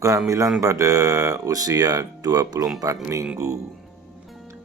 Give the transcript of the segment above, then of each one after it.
Kehamilan pada usia 24 minggu.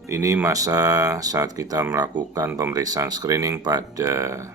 Ini masa saat kita melakukan pemeriksaan screening pada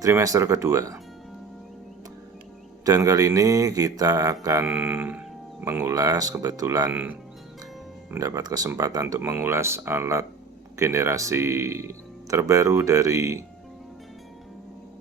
trimester kedua. Dan kali ini kita akan mengulas, kebetulan mendapat kesempatan untuk mengulas alat generasi terbaru dari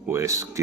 USG,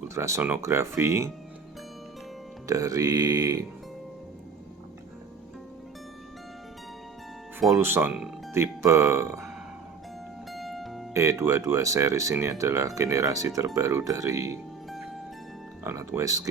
ultrasonografi, dari Voluson tipe E22 series. Ini adalah generasi terbaru dari alat USG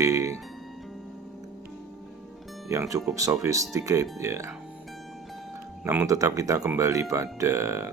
yang cukup sophisticated ya. Namun tetap kita kembali pada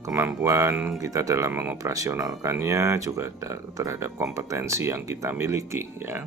kemampuan kita dalam mengoperasionalkannya, juga terhadap kompetensi yang kita miliki ya.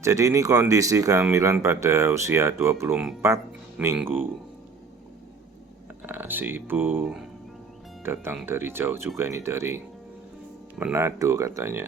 Jadi ini kondisi kehamilan pada usia 24 minggu. Nah, si ibu datang dari jauh juga, ini dari Manado katanya.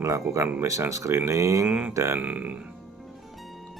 Melakukan pemeriksaan screening dan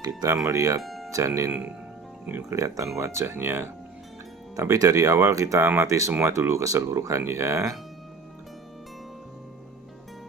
kita melihat janin, ini kelihatan wajahnya. Tapi dari awal kita amati semua dulu keseluruhan ya.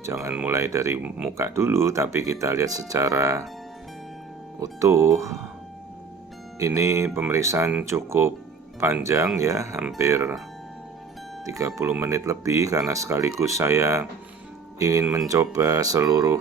Jangan mulai dari muka dulu, tapi kita lihat secara utuh. Ini pemeriksaan cukup panjang ya, hampir 30 menit lebih, karena sekaligus saya ingin mencoba seluruh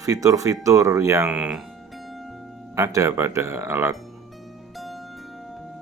fitur-fitur yang ada pada alat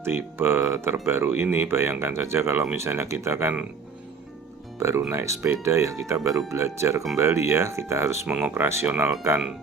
tipe terbaru ini. Bayangkan saja kalau misalnya kita kan baru naik sepeda ya, kita baru belajar kembali ya, kita harus mengoperasionalkan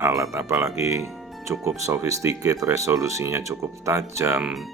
alat, apalagi cukup sophisticated, resolusinya cukup tajam,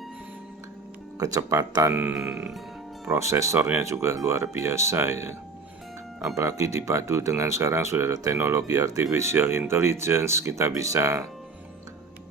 kecepatan prosesornya juga luar biasa ya. Apalagi dipadu dengan sekarang sudah ada teknologi artificial intelligence, kita bisa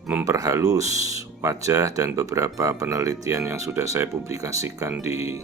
memperhalus wajah, dan beberapa penelitian yang sudah saya publikasikan di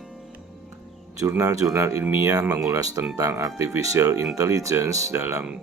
jurnal-jurnal ilmiah mengulas tentang artificial intelligence dalam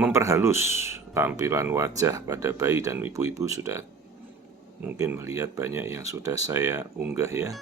memperhalus tampilan wajah pada bayi, dan ibu-ibu sudah mungkin melihat banyak yang sudah saya unggah ya.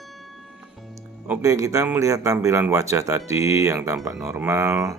Oke, kita melihat tampilan wajah tadi yang tampak normal.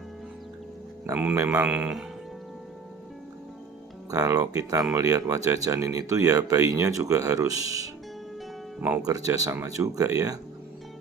Namun memang kalau kita melihat wajah janin itu ya, bayinya juga harus mau kerja sama juga ya.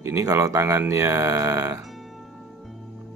Ini kalau tangannya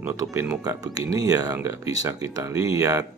nutupin muka begini ya nggak bisa kita lihat.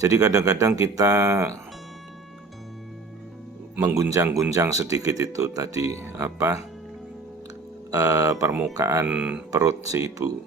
Jadi kadang-kadang kita mengguncang-guncang sedikit itu tadi permukaan perut si ibu.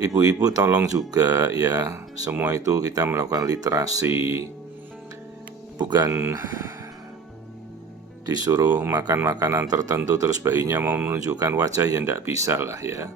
Ibu-ibu tolong juga ya, semua itu kita melakukan literasi, bukan disuruh makan makanan tertentu terus bayinya mau menunjukkan wajah, ya enggak bisa lah ya.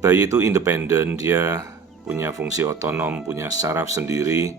Bayi itu independen, dia punya fungsi otonom, punya saraf sendiri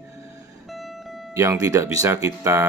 yang tidak bisa kita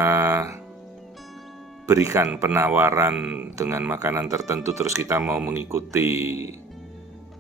berikan penawaran dengan makanan tertentu terus kita mau mengikuti,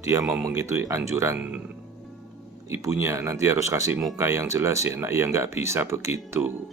dia mau mengikuti anjuran ibunya, nanti harus kasih muka yang jelas ya, nak ya enggak bisa begitu.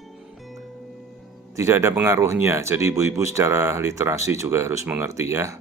Tidak ada pengaruhnya, jadi ibu-ibu secara literasi juga harus mengerti ya,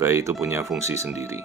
bayi itu punya fungsi sendiri.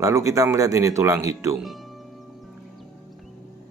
Lalu kita melihat ini tulang hidung.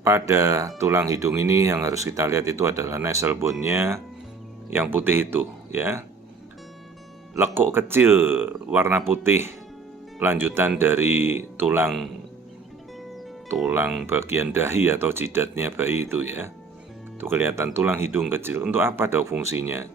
Pada tulang hidung ini yang harus kita lihat itu adalah nasal bone-nya yang putih itu ya. Lekuk kecil warna putih lanjutan dari tulang bagian dahi atau jidatnya bayi itu ya. Itu kelihatan tulang hidung kecil. Untuk apa dong fungsinya?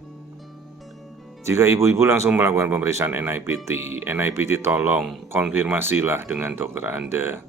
Jika ibu-ibu langsung melakukan pemeriksaan NIPT tolong konfirmasilah dengan dokter Anda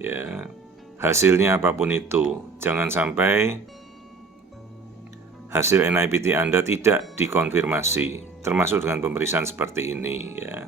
ya, hasilnya apapun itu. Jangan sampai hasil NIPT Anda tidak dikonfirmasi, termasuk dengan pemeriksaan seperti ini ya.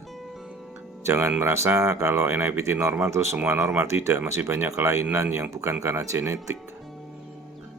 Jangan merasa kalau NIPT normal terus semua normal, tidak, masih banyak kelainan yang bukan karena genetik.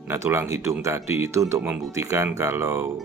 Nah, tulang hidung tadi itu untuk membuktikan kalau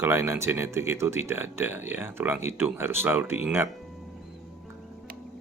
kelainan genetik itu tidak ada ya. Tulang hidung harus selalu diingat.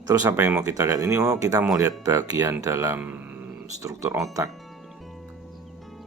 Terus apa yang mau kita lihat ini? Kita mau lihat bagian dalam struktur otak.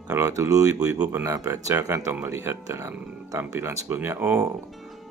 Kalau dulu ibu-ibu pernah baca kan atau melihat dalam tampilan sebelumnya,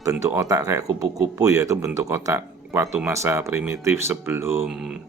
bentuk otak kayak kupu-kupu, yaitu bentuk otak waktu masa primitif sebelum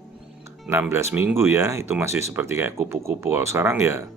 16 minggu ya, itu masih seperti kayak kupu-kupu. Kalau sekarang ya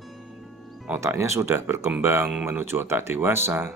otaknya sudah berkembang menuju otak dewasa.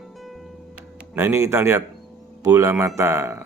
Nah ini kita lihat bola mata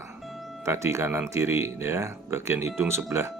tadi kanan kiri ya, bagian hidung sebelah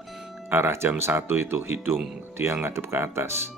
arah jam 1 itu hidung, dia ngadep ke atas.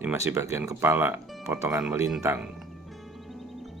Ini masih bagian kepala, potongan melintang.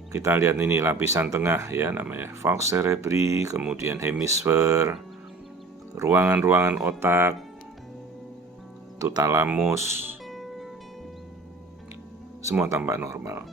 Kita lihat ini lapisan tengah ya, namanya falx cerebri, kemudian hemisfer, ruangan-ruangan otak, talamus, semua tampak normal.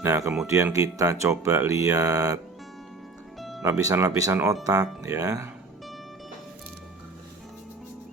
Nah, kemudian kita coba lihat lapisan-lapisan otak ya.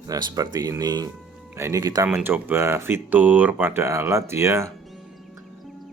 Nah, seperti ini. Nah, ini kita mencoba fitur pada alat ya,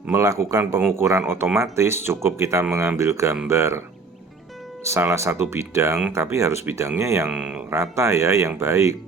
melakukan pengukuran otomatis. Cukup kita mengambil gambar salah satu bidang, tapi harus bidangnya yang rata ya, yang baik.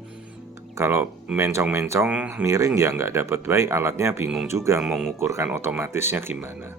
Kalau mencong-mencong miring ya nggak dapat baik, alatnya bingung juga mau mengukurkan otomatisnya gimana.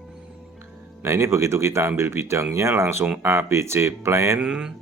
Nah ini begitu kita ambil bidangnya langsung ABC plan,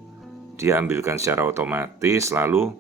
dia ambilkan secara otomatis, lalu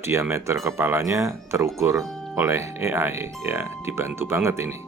diameter kepalanya terukur oleh AI ya, dibantu banget ini.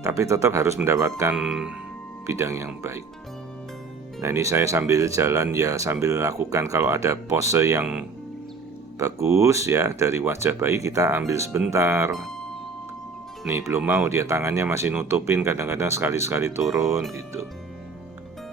Tapi tetap harus mendapatkan bidang yang baik. Nah ini saya sambil jalan ya, sambil lakukan kalau ada pose yang bagus ya dari wajah bayi kita ambil sebentar. Nih belum mau, dia tangannya masih nutupin, kadang-kadang sekali-sekali turun gitu.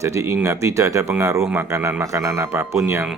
Jadi ingat, tidak ada pengaruh makanan-makanan apapun yang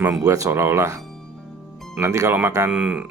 membuat seolah-olah nanti kalau makan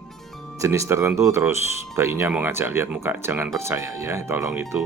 jenis tertentu terus bayinya mau ngajak lihat muka. Jangan percaya ya, tolong itu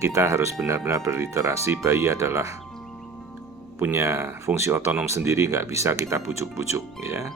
kita harus benar-benar berliterasi. Bayi adalah punya fungsi otonom sendiri, nggak bisa kita bujuk-bujuk ya.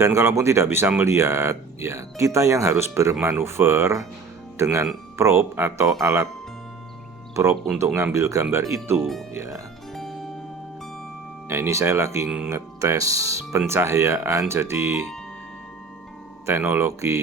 Dan kalaupun tidak bisa melihat ya, kita yang harus bermanuver dengan probe atau alat probe untuk ngambil gambar itu ya. Nah ini saya lagi ngetes pencahayaan, jadi teknologi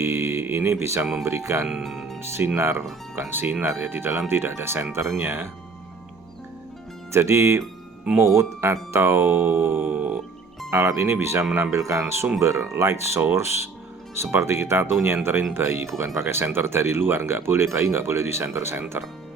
ini bisa memberikan sinar, bukan sinar ya, di dalam tidak ada senternya. Jadi mode atau alat ini bisa menampilkan sumber light source, seperti kita tuh nyenterin bayi, bukan pakai senter dari luar, nggak boleh, bayi nggak boleh di senter-senter.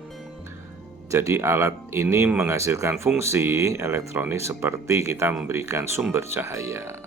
Jadi alat ini menghasilkan fungsi elektronik seperti kita memberikan sumber cahaya,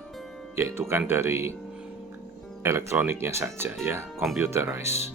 yaitu kan dari elektroniknya saja ya, computerized.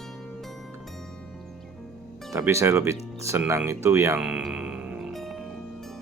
Tapi saya lebih senang itu yang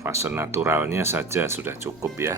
fase naturalnya saja sudah cukup ya.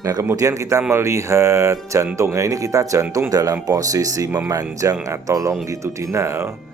Nah kemudian kita melihat jantung. Nah ini kita jantung dalam posisi memanjang atau longitudinal.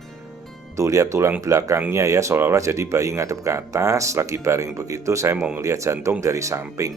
Tuh lihat tulang belakangnya ya, seolah-olah jadi bayi ngadep ke atas, lagi baring begitu. Saya mau ngelihat jantung dari samping.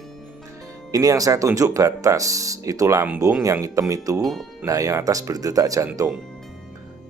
Ini yang saya tunjuk batas, itu lambung yang hitam itu. Nah yang atas berdetak jantung.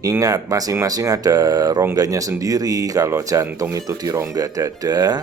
Ingat, masing-masing ada rongganya sendiri. Kalau jantung itu di rongga dada,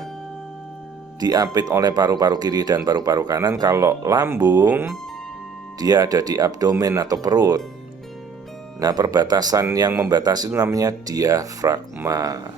diapit oleh paru-paru kiri dan paru-paru kanan. Kalau lambung, dia ada di abdomen atau perut. Nah perbatasan yang membatasi itu namanya diafragma.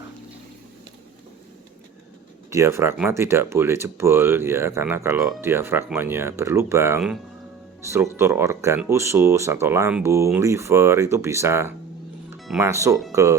Diafragma tidak boleh jebol ya, karena kalau diafragmanya berlubang, struktur organ usus atau lambung, liver itu bisa masuk ke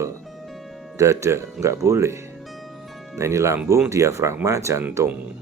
dada, nggak boleh. Nah ini lambung, diafragma, jantung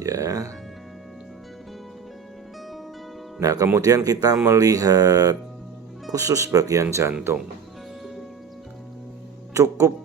ya. Nah kemudian kita melihat khusus bagian jantung. Cukup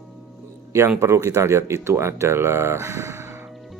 yang perlu kita lihat itu adalah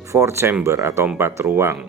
4 chamber atau 4 ruang.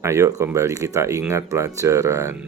Ayo kembali kita ingat pelajaran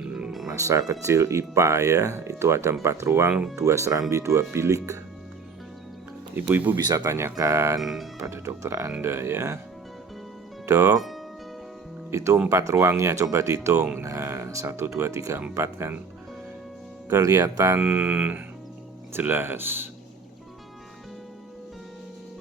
masa kecil IPA ya, itu ada 4 ruang, 2 serambi, 2 bilik. Ibu-ibu bisa tanyakan pada dokter Anda ya, Dok, itu 4 ruangnya, coba dihitung. Nah 1, 2, 3, 4 kan kelihatan jelas.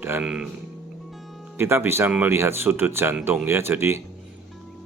Dan kita bisa melihat sudut jantung ya. Jadi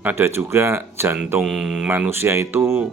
ada juga jantung manusia itu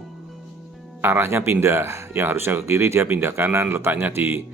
arahnya pindah, yang harusnya ke kiri dia pindah kanan, letaknya di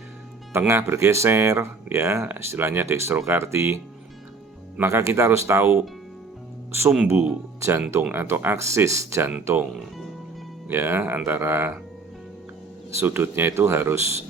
tengah bergeser ya, istilahnya dextrokardi. Maka kita harus tahu sumbu jantung atau aksis jantung ya, antara sudutnya itu harus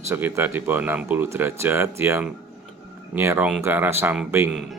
sekitar di bawah 60 derajat, dia nyerong ke arah samping.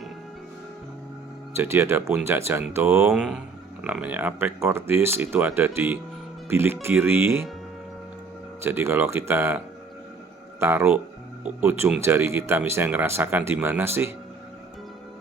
Jadi ada puncak jantung namanya apex cordis, itu ada di bilik kiri. Jadi kalau kita taruh ujung jari kita misalnya ngerasakan di mana sih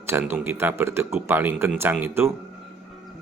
jantung kita berdegup paling kencang,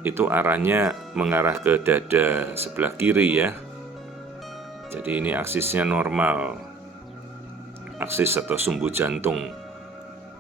itu arahnya mengarah ke dada sebelah kiri ya. Jadi ini aksisnya normal, aksis atau sumbu jantung.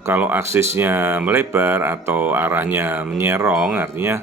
Kalau aksisnya melebar atau arahnya menyerong, artinya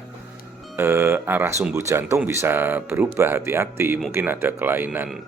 arah sumbu jantung bisa berubah, hati-hati, mungkin ada kelainan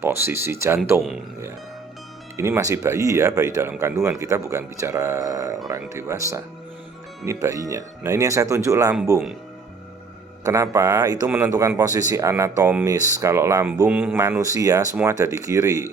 posisi jantung ya. Ini masih bayi ya, bayi dalam kandungan, kita bukan bicara orang dewasa. Ini bayinya. Nah ini yang saya tunjuk lambung. Kenapa? Itu menentukan posisi anatomis. Kalau lambung manusia semua ada di kiri,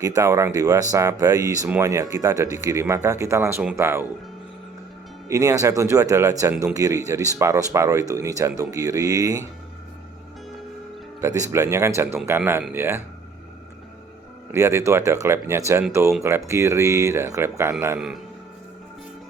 kita orang dewasa, bayi, semuanya kita ada di kiri, maka kita langsung tahu. Ini yang saya tunjuk adalah jantung kiri. Jadi separuh-separuh itu, ini jantung kiri, berarti sebelahnya kan jantung kanan ya. Lihat itu ada klepnya jantung, klep kiri dan klep kanan.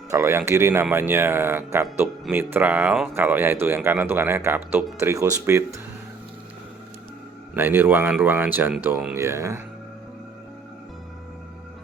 Kalau yang kiri namanya katup mitral, kalau yang itu yang kanan itu namanya katup tricuspid. Nah ini ruangan-ruangan jantung ya.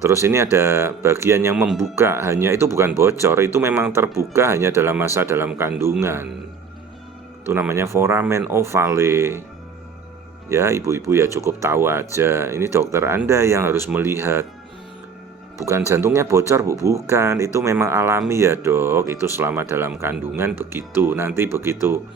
Terus ini ada bagian yang membuka, hanya itu bukan bocor, itu memang terbuka hanya dalam masa dalam kandungan. Itu namanya foramen ovale. Ya ibu-ibu ya cukup tahu aja, ini dokter Anda yang harus melihat. Bukan jantungnya bocor Bu, bukan, itu memang alami ya dok, itu selama dalam kandungan begitu. Nanti begitu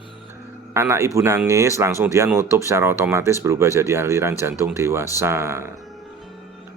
anak ibu nangis langsung dia nutup secara otomatis berubah jadi aliran jantung dewasa.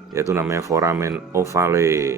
Yaitu namanya foramen ovale.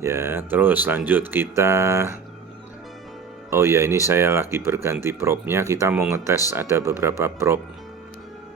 Ya, terus lanjut kita. Oh ya, ini saya lagi berganti probnya. Kita mau ngetes, ada beberapa prob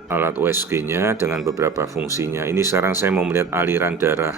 alat USG-nya dengan beberapa fungsinya. Ini sekarang saya mau melihat aliran darah.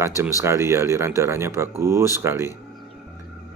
Tajam sekali ya, aliran darahnya bagus sekali.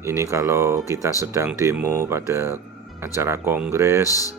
Ini kalau kita sedang demo pada acara kongres,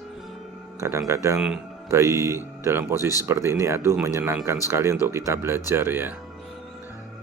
kadang-kadang bayi dalam posisi seperti ini, aduh menyenangkan sekali untuk kita belajar ya.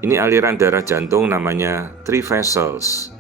Ini aliran darah jantung namanya 3 vessels.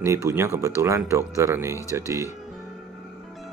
Ini ibunya kebetulan dokter nih, jadi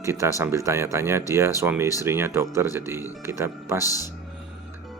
kita sambil tanya-tanya, dia suami istrinya dokter, jadi kita pas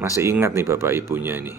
masih ingat nih bapak ibunya ini.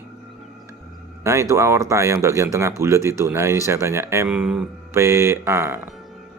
Nah itu aorta yang bagian tengah bulat itu. Nah ini saya tanya MPA,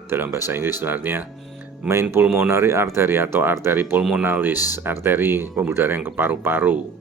dalam bahasa Inggris itu artinya main pulmonary artery atau arteri pulmonalis, arteri pembuluh darah yang ke paru-paru.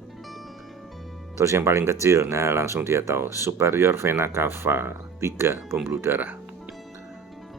Terus yang paling kecil, nah langsung dia tahu, superior vena cava, 3 pembuluh darah.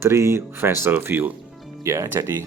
3 vessel view. Ya, jadi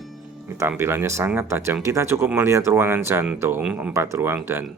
tampilannya sangat tajam. Kita cukup melihat ruangan jantung 4 ruang dan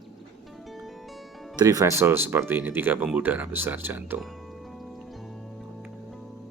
3 vessel seperti ini, 3 pembuluh darah besar jantung.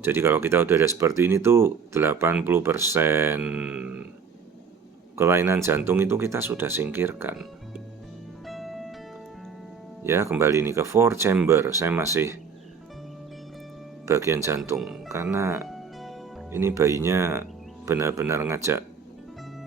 Jadi kalau kita udah ada seperti ini tuh 80% kelainan jantung itu kita sudah singkirkan. Ya kembali ini ke 4 chamber, saya masih bagian jantung karena ini bayinya benar-benar ngajak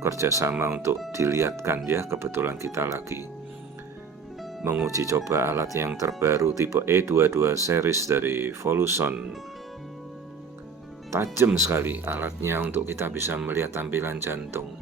kerjasama untuk dilihatkan ya. Kebetulan kita lagi menguji coba alat yang terbaru tipe E22 series dari Voluson. Tajam sekali alatnya untuk kita bisa melihat tampilan jantung.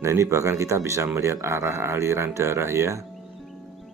Nah ini bahkan kita bisa melihat arah aliran darah ya,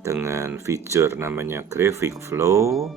dengan feature namanya graphic flow.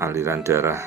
Aliran darah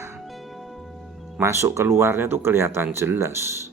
masuk keluarnya tuh kelihatan jelas.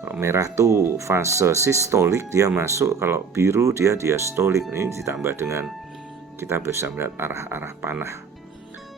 Kalau merah tuh fase sistolik, dia masuk. Kalau biru dia diastolik. Ini ditambah dengan kita bisa melihat arah-arah panah.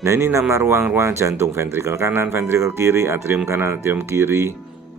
Nah, ini nama ruang-ruang jantung: ventrikel kanan, ventrikel kiri, atrium kanan, atrium kiri,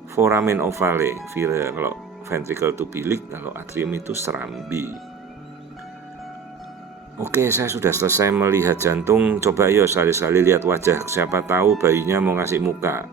foramen ovale, kalau ventrikel itu bilik, kalau atrium itu serambi. Oke, saya sudah selesai melihat jantung. Coba yuk sekali-sekali lihat wajah, siapa tahu bayinya mau ngasih muka.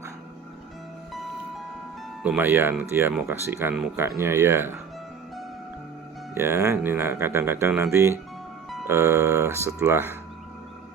Lumayan, dia mau kasihkan mukanya ya. Ya, ini kadang-kadang nanti setelah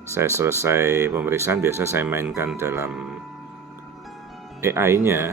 saya selesai pemeriksaan, biasa saya mainkan dalam AI-nya.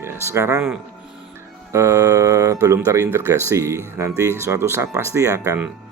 Ya, sekarang belum terintegrasi. Nanti suatu saat pasti akan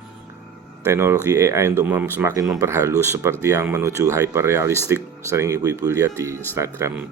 teknologi AI untuk semakin memperhalus, seperti yang menuju hyperrealistik sering ibu-ibu lihat di Instagram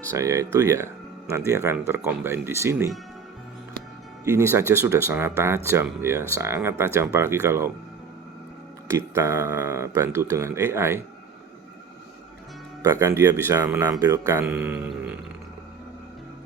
saya itu, ya nanti akan tercombine di sini. Ini saja sudah sangat tajam ya, sangat tajam, apalagi kalau kita bantu dengan AI. Bahkan dia bisa menampilkan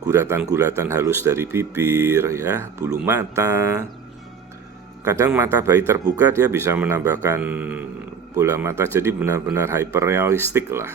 guratan-guratan halus dari bibir ya, bulu mata. Kadang mata bayi terbuka, dia bisa menambahkan bola mata, jadi benar-benar hyperrealistik lah.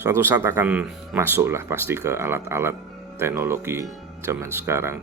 Suatu saat akan masuk lah pasti ke alat-alat teknologi zaman sekarang.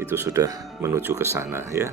Itu sudah menuju ke sana ya.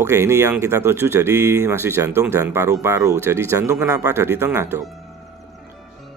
Oke, ini yang kita tuju, jadi masih jantung dan paru-paru. Jadi jantung kenapa ada di tengah, dok?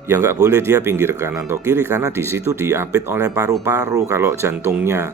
Ya nggak boleh dia pinggir kanan atau kiri, karena di situ diapit oleh paru-paru. Kalau jantungnya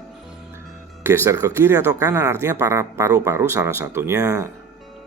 geser ke kiri atau kanan, artinya paru-paru salah satunya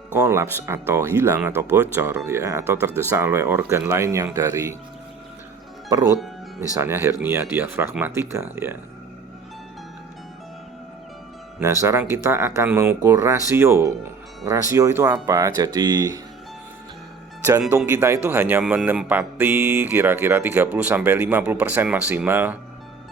kolaps atau hilang atau bocor ya, atau terdesak oleh organ lain yang dari perut, misalnya hernia diafragmatika ya. Nah, sekarang kita akan mengukur rasio. Rasio itu apa? Jadi jantung kita itu hanya menempati kira-kira 30-50% maksimal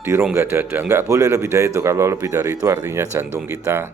di rongga dada. Nggak boleh lebih dari itu. Kalau lebih dari itu artinya jantung kita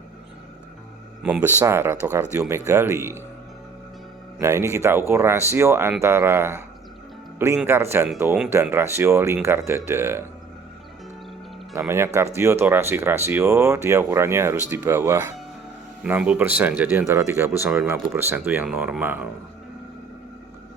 membesar atau kardiomegali. Nah, ini kita ukur rasio antara lingkar jantung dan rasio lingkar dada. Namanya kardiotorasik rasio, dia ukurannya harus di bawah 60%, jadi antara 30-50% itu yang normal.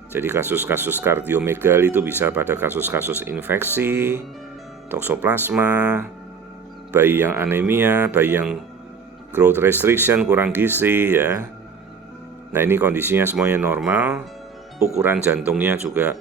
Jadi kasus-kasus kardiomegali itu bisa pada kasus-kasus infeksi, toksoplasma, bayi yang anemia, bayi yang growth restriction, kurang gizi ya. Nah, ini kondisinya semuanya normal, ukuran jantungnya juga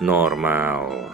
normal.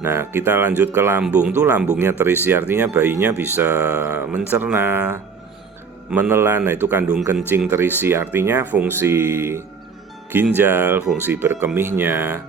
Nah, kita lanjut ke lambung. Tuh lambungnya terisi, artinya bayinya bisa mencerna, menelan. Nah, itu kandung kencing terisi, artinya fungsi ginjal, fungsi berkemihnya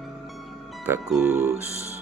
bagus.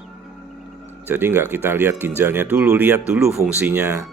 Jadi nggak kita lihat ginjalnya dulu, lihat dulu fungsinya.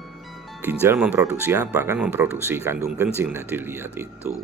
Ginjal memproduksi apa? Kan memproduksi kandung kencing. Nah, dilihat itu.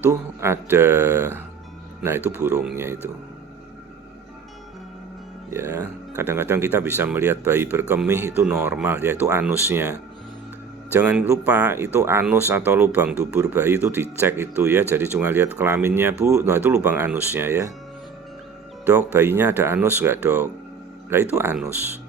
Tuh ada, nah itu burungnya itu. Ya, kadang-kadang kita bisa melihat bayi berkemih itu normal, yaitu anusnya. Jangan lupa itu anus atau lubang dubur bayi itu dicek itu ya. Jadi cuma lihat kelaminnya, Bu. Nah, itu lubang anusnya ya. Dok, bayinya ada anus nggak, dok? Nah, itu anus.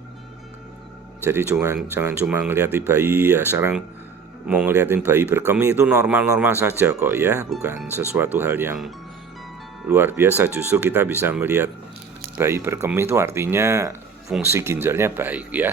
Jadi jangan cuma ngeliatin bayi ya. Sekarang mau ngeliatin bayi berkemih itu normal-normal saja kok ya. Bukan sesuatu hal yang luar biasa. Justru kita bisa melihat bayi berkemih itu artinya fungsi ginjalnya baik ya.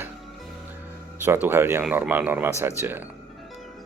Suatu hal yang normal-normal saja.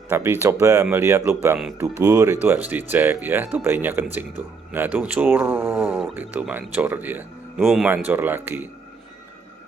Tapi coba melihat lubang dubur itu harus dicek ya. Itu bayinya kencing tuh. Nah, itu gitu mancur dia. Mancur lagi.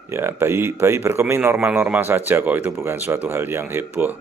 Ya, bayi berkemih normal-normal saja kok, itu bukan suatu hal yang heboh.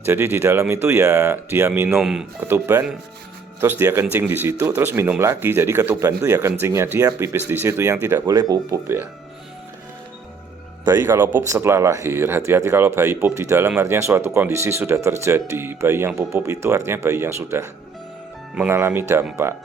Jadi di dalam itu ya dia minum ketuban, terus dia kencing di situ, terus minum lagi. Jadi ketuban itu ya kencingnya dia, pipis di situ, yang tidak boleh pup ya. Bayi kalau pup setelah lahir, hati-hati kalau bayi pup di dalam, artinya suatu kondisi sudah terjadi. Bayi yang pup itu artinya bayi yang sudah mengalami dampak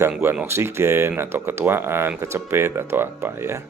gangguan oksigen atau ketuaan, kecepit atau apa ya.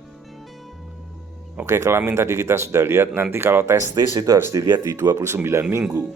Oke, kelamin tadi kita sudah lihat. Nanti kalau testis itu harus dilihat di 29 minggu.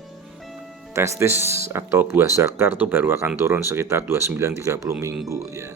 Testis atau buah zakar itu baru akan turun sekitar 29-30 minggu ya.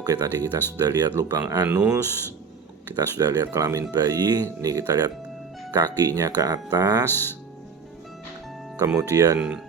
Oke, tadi kita sudah lihat lubang anus, kita sudah lihat kelamin bayi. Ini kita lihat kakinya ke atas, kemudian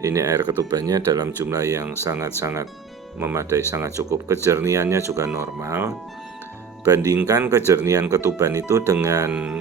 ini air ketubannya dalam jumlah yang sangat-sangat memadai, sangat cukup. Kejernihannya juga normal. Bandingkan kejernihan ketuban itu dengan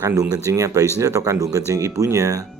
kandung kencingnya bayi sendiri atau kandung kencing ibunya.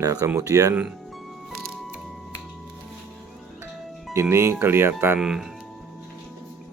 Nah, kemudian ini kelihatan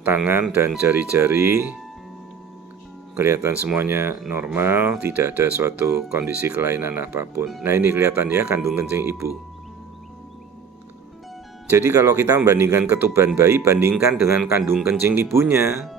tangan dan jari-jari, kelihatan semuanya normal, tidak ada suatu kondisi kelainan apapun. Nah, ini kelihatan ya kandung kencing ibu. Jadi kalau kita membandingkan ketuban bayi, bandingkan dengan kandung kencing ibunya.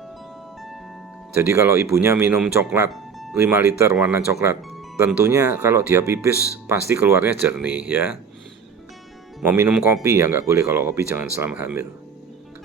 Jadi kalau ibunya minum coklat 5 liter warna coklat, tentunya kalau dia pipis pasti keluarnya jernih ya. Mau minum kopi ya nggak boleh, kalau kopi jangan selama hamil.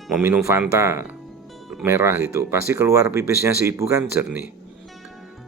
Mau minum Fanta merah itu, pasti keluar pipisnya si ibu kan jernih.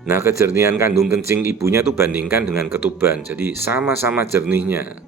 Nah, kejernihan kandung kencing ibunya tuh bandingkan dengan ketuban, jadi sama-sama jernihnya.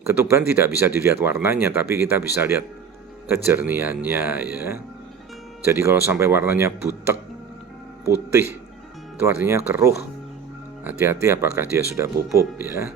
Ketuban tidak bisa dilihat warnanya, tapi kita bisa lihat kejernihannya ya. Jadi kalau sampai warnanya butek, putih, itu artinya keruh. Hati-hati apakah dia sudah pupuk ya.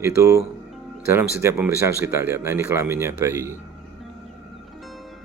Itu dalam setiap pemeriksaan harus kita lihat. Nah, ini kelaminnya bayi.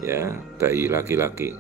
Ya, bayi laki-laki.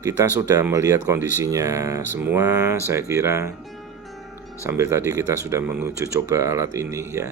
Kita sudah melihat kondisinya semua, saya kira. Sambil tadi kita sudah menguji coba alat ini ya.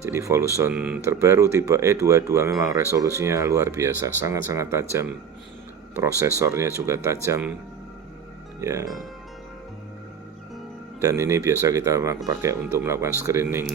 Jadi Voluson terbaru tipe E22 memang resolusinya luar biasa, sangat-sangat tajam. Prosesornya juga tajam ya. Dan ini biasa kita pakai untuk melakukan screening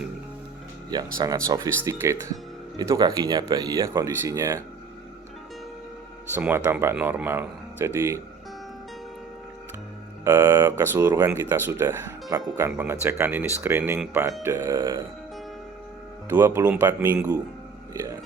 yang sangat sophisticated. Itu kakinya bayi ya, kondisinya semua tampak normal. Jadi keseluruhan kita sudah lakukan pengecekan ini, screening pada 24 minggu ya.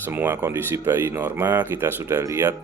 Semua kondisi bayi normal, kita sudah lihat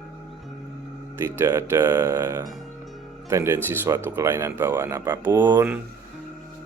tidak ada tendensi suatu kelainan bawaan apapun,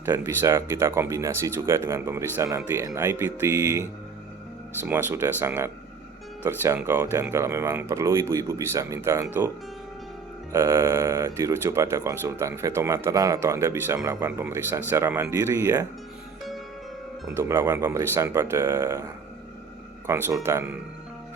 dan bisa kita kombinasi juga dengan pemeriksaan nanti NIPT. Semua sudah sangat terjangkau, dan kalau memang perlu ibu-ibu bisa minta untuk dirujuk pada konsultan fetomaternal, atau Anda bisa melakukan pemeriksaan secara mandiri ya. Untuk melakukan pemeriksaan pada konsultan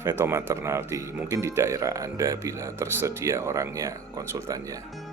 fetomaternal mungkin di daerah Anda bila tersedia orangnya, konsultannya.